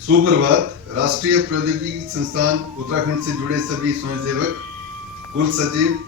सुप्रभात। राष्ट्रीय प्रौद्योगिकी संस्थान उत्तराखंड से जुड़े सभी स्वयंसेवक, कुल सचिव,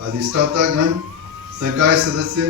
अधिष्ठातागण, संकाय सदस्य,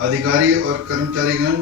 अधिकारी और कर्मचारीगण,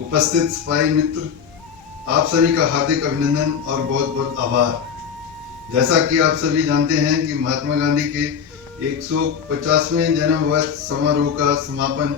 उपस्थित सिपाही मित्र, आप सभी का हार्दिक अभिनंदन और बहुत बहुत आभार। जैसा कि आप सभी जानते हैं कि महात्मा गांधी के 150वें जन्म वर्ष समारोह का समापन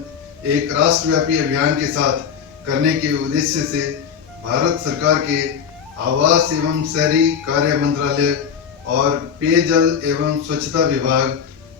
एक राष्ट्रव्यापी अभियान के साथ करने के उद्देश्य से भारत सरकार के आवास एवं शहरी कार्य मंत्रालय और पेयजल एवं स्वच्छता विभाग,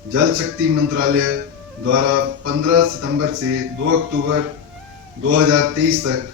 जल शक्ति मंत्रालय द्वारा 15 सितंबर से 2 अक्टूबर 2023 तक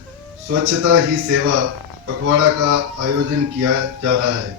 स्वच्छता ही सेवा पखवाड़ा का आयोजन किया जा रहा है।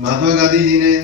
महात्मा गांधी जी ने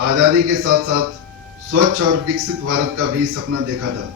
आज़ादी के साथ साथ स्वच्छ और विकसित भारत का भी सपना देखा था,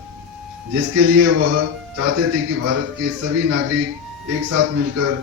जिसके लिए वह चाहते थे कि भारत के सभी नागरिक एक साथ मिलकर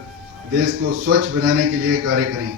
देश को स्वच्छ बनाने के लिए कार्य करें।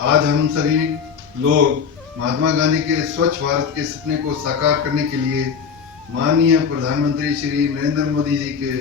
आज हम सभी लोग महात्मा गांधी के स्वच्छ भारत के सपने को साकार करने के लिए माननीय प्रधानमंत्री श्री नरेंद्र मोदी जी के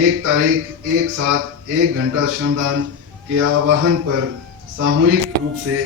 1 तारीख 1 7 1 घंटा श्रमदान के आह्वान पर सामूहिक रूप से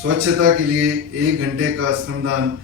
स्वच्छता के लिए 1 घंटे का श्रमदान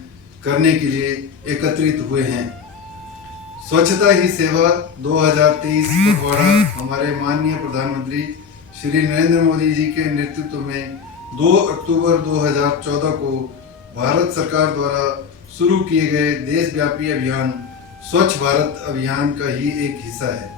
करने के लिए एकत्रित हुए हैं। स्वच्छता ही सेवा 2023 पखवाड़ा हमारे माननीय प्रधानमंत्री श्री नरेंद्र मोदी जी के नेतृत्व में 2 अक्टूबर 2014 को भारत सरकार द्वारा शुरू किए गए देशव्यापी अभियान स्वच्छ भारत अभियान का ही एक हिस्सा है,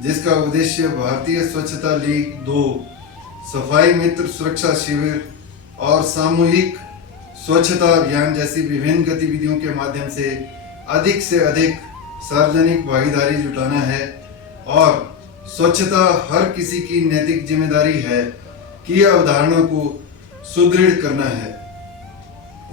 जिसका उद्देश्य भारतीय स्वच्छता लीग 2, सफाई मित्र सुरक्षा शिविर और सामूहिक स्वच्छता अभियान जैसी विभिन्न गतिविधियों के माध्यम से अधिक सार्वजनिक भागीदारी जुटाना है और स्वच्छता हर किसी की नैतिक जिम्मेदारी है की अवधारणा को सुदृढ़ करना है।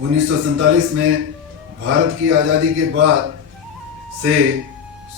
1947 में भारत की आज़ादी के बाद से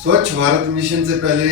स्वच्छ भारत मिशन से पहले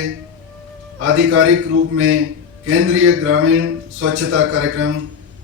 आधिकारिक रूप में केंद्रीय ग्रामीण स्वच्छता कार्यक्रम,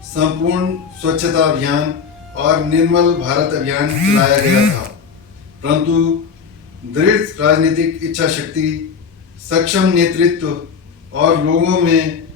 संपूर्ण स्वच्छता अभियान और निर्मल भारत अभियान चलाया गया था, परंतु दृढ़ राजनीतिक इच्छा शक्ति, सक्षम नेतृत्व और लोगों में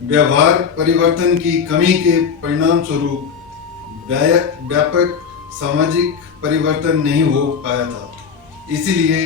व्यवहार परिवर्तन की कमी के परिणाम स्वरूप व्यापक सामाजिक परिवर्तन नहीं हो पाया था। इसीलिए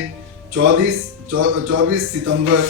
24 सितंबर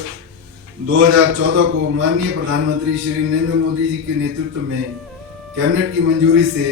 2014 को माननीय प्रधानमंत्री श्री नरेंद्र मोदी जी के नेतृत्व में कैबिनेट की मंजूरी से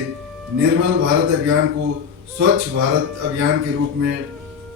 निर्मल भारत अभियान को स्वच्छ भारत अभियान के रूप में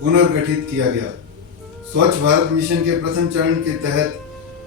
पुनर्गठित किया गया। स्वच्छ भारत मिशन के प्रथम चरण के तहत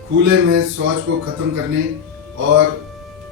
खुले में शौच को खत्म करने और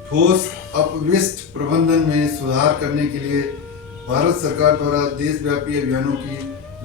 ठोस अपशिष्ट प्रबंधन में सुधार करने के लिए भारत सरकार द्वारा देशव्यापी अभियानों की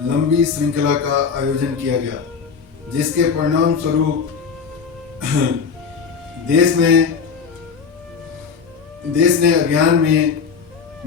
लंबी श्रृंखला का आयोजन किया गया, जिसके परिणाम स्वरूप देश ने अभियान में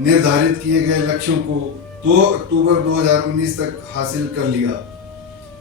निर्धारित किए गए लक्ष्यों को 2 अक्टूबर 2019 तक हासिल कर लिया।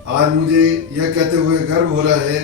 आज मुझे यह कहते हुए गर्व हो रहा है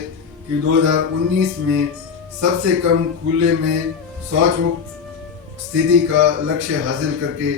कि 2019 में सबसे कम खुले में शौच मुक्त स्थिति का लक्ष्य हासिल करके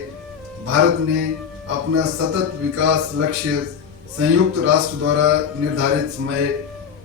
भारत ने अपना सतत विकास लक्ष्य संयुक्त राष्ट्र द्वारा निर्धारित समय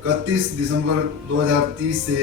31 दिसंबर 2030 से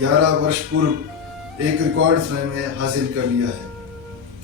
11 वर्ष पूर्व एक रिकॉर्ड समय में हासिल कर लिया है।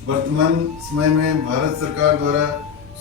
वर्तमान समय में भारत सरकार द्वारा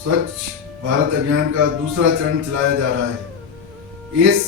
स्वच्छ भारत अभियान का दूसरा चरण चलाया जा रहा है। इस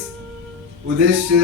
उद्देश्य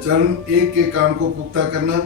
चरण 1 के काम को पुख्ता करना,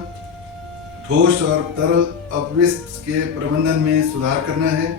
ठोस और तरल अपशिष्ट के प्रबंधन में सुधार करना है,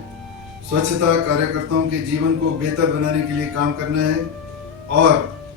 स्वच्छता कार्यकर्ताओं के जीवन को बेहतर बनाने के लिए काम करना है और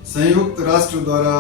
संयुक्त राष्ट्र द्वारा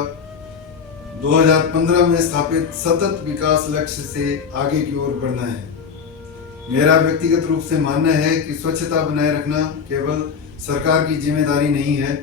2015 में स्थापित सतत विकास लक्ष्य से आगे की ओर बढ़ना है। मेरा व्यक्तिगत रूप से मानना है कि स्वच्छता बनाए रखना केवल सरकार की जिम्मेदारी नहीं है,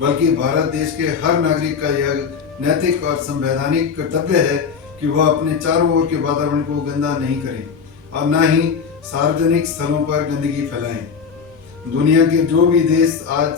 बल्कि भारत देश के हर नागरिक का यह नैतिक और संवैधानिक कर्तव्य है कि वह अपने चारों ओर के वातावरण को गंदा नहीं करें और न ही सार्वजनिक स्थलों पर गंदगी फैलाएं। दुनिया के जो भी देश आज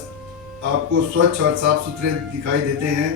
आपको स्वच्छ और साफ सुथरे दिखाई देते हैं,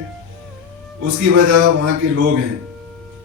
उसकी वजह वहाँ के लोग हैं।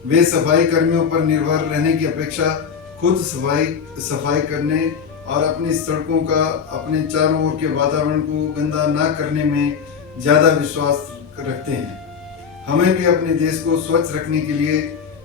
वे सफाई कर्मियों पर निर्भर रहने की अपेक्षा खुद सफाई करने और अपनी सड़कों का, अपने चारों ओर के वातावरण को गंदा ना करने में ज़्यादा विश्वास रखते हैं। हमें भी अपने देश को स्वच्छ रखने के लिए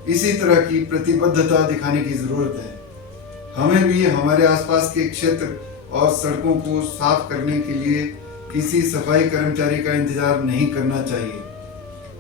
इसी तरह की प्रतिबद्धता दिखाने की जरूरत है। हमें भी हमारे आसपास के क्षेत्र और सड़कों को साफ करने के लिए किसी सफाई कर्मचारी का इंतजार नहीं करना चाहिए।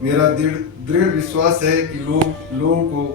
मेरा दृढ़ विश्वास है कि लोगों को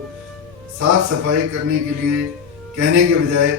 साफ सफाई करने के लिए कहने के बजाय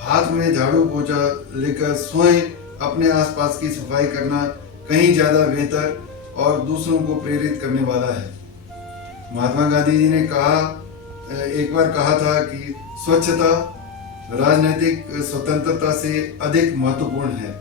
हाथ में झाड़ू पोछा लेकर स्वयं अपने आसपास की सफाई करना कहीं ज्यादा बेहतर और दूसरों को प्रेरित करने वाला है। महात्मा गांधी जी ने एक बार कहा था कि स्वच्छता राजनीतिक स्वतंत्रता से अधिक महत्वपूर्ण है।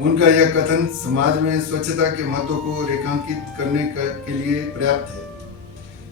उनका यह कथन समाज में स्वच्छता के महत्व को रेखांकित करने के लिए पर्याप्त है।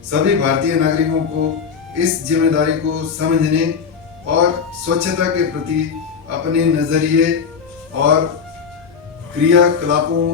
सभी भारतीय नागरिकों को इस जिम्मेदारी को समझने और स्वच्छता के प्रति अपने नजरिए और क्रियाकलापों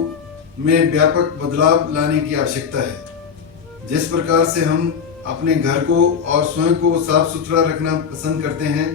में व्यापक बदलाव लाने की आवश्यकता है। जिस प्रकार से हम अपने घर को और स्वयं को साफ सुथरा रखना पसंद करते हैं,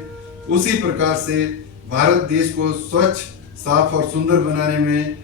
उसी प्रकार से भारत देश को स्वच्छ, साफ और सुंदर बनाने में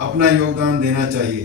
अपना योगदान देना चाहिए।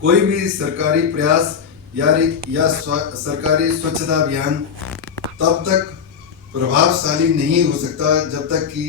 कोई भी सरकारी प्रयास या सरकारी स्वच्छता अभियान तब तक प्रभावशाली नहीं हो सकता जब तक कि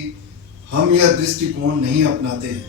हम यह दृष्टिकोण नहीं अपनाते हैं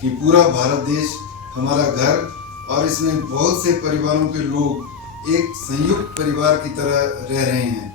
कि पूरा भारत देश हमारा घर और इसमें बहुत से परिवारों के लोग एक संयुक्त परिवार की तरह रह रहे हैं।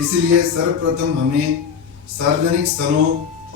इसलिए सर्वप्रथम हमें सार्वजनिक स्थलों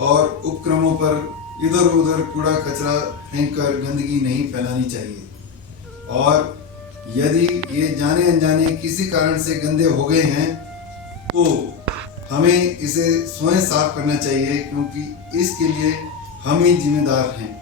और उपक्रमों पर इधर उधर कूड़ा कचरा फेंककर गंदगी नहीं फैलानी चाहिए। और यदि ये जाने अनजाने किसी कारण से गंदे हो गए हैं तो हमें इसे स्वयं साफ करना चाहिए, क्योंकि इसके लिए हम ही जिम्मेदार हैं।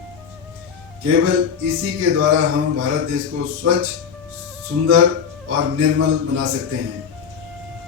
केवल इसी के द्वारा हम भारत देश को स्वच्छ, सुंदर और निर्मल बना सकते हैं।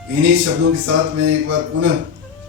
इन्हीं शब्दों के साथ मैं एक बार पुनः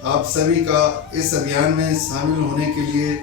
आप सभी का इस अभियान में शामिल होने के लिए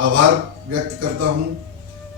आभार व्यक्त करता हूं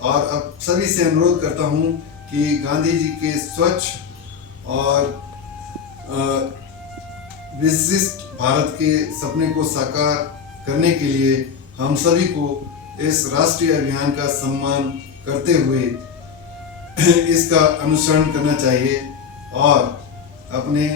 और अब सभी से अनुरोध करता हूं कि गांधी जी के स्वच्छ और विशिष्ट भारत के सपने को साकार करने के लिए हम सभी को इस राष्ट्रीय अभियान का सम्मान करते हुए इसका अनुसरण करना चाहिए और अपने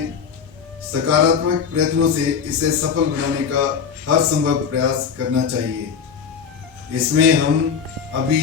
सकारात्मक प्रयत्नों से इसे सफल बनाने का हर संभव प्रयास करना चाहिए। इसमें हम अभी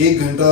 1 घंटा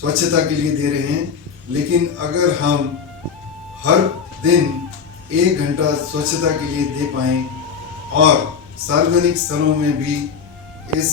स्वच्छता के लिए दे रहे हैं, लेकिन अगर हम हर दिन 1 घंटा स्वच्छता के लिए दे पाएं और सार्वजनिक स्थलों में भी इस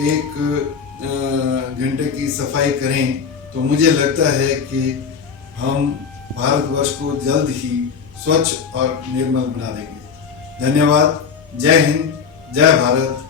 1 घंटे की सफाई करें तो मुझे लगता है कि हम भारतवर्ष को जल्द ही स्वच्छ और निर्मल बना देंगे। धन्यवाद। जय हिंद, जय भारत,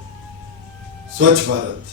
स्वच्छ भारत।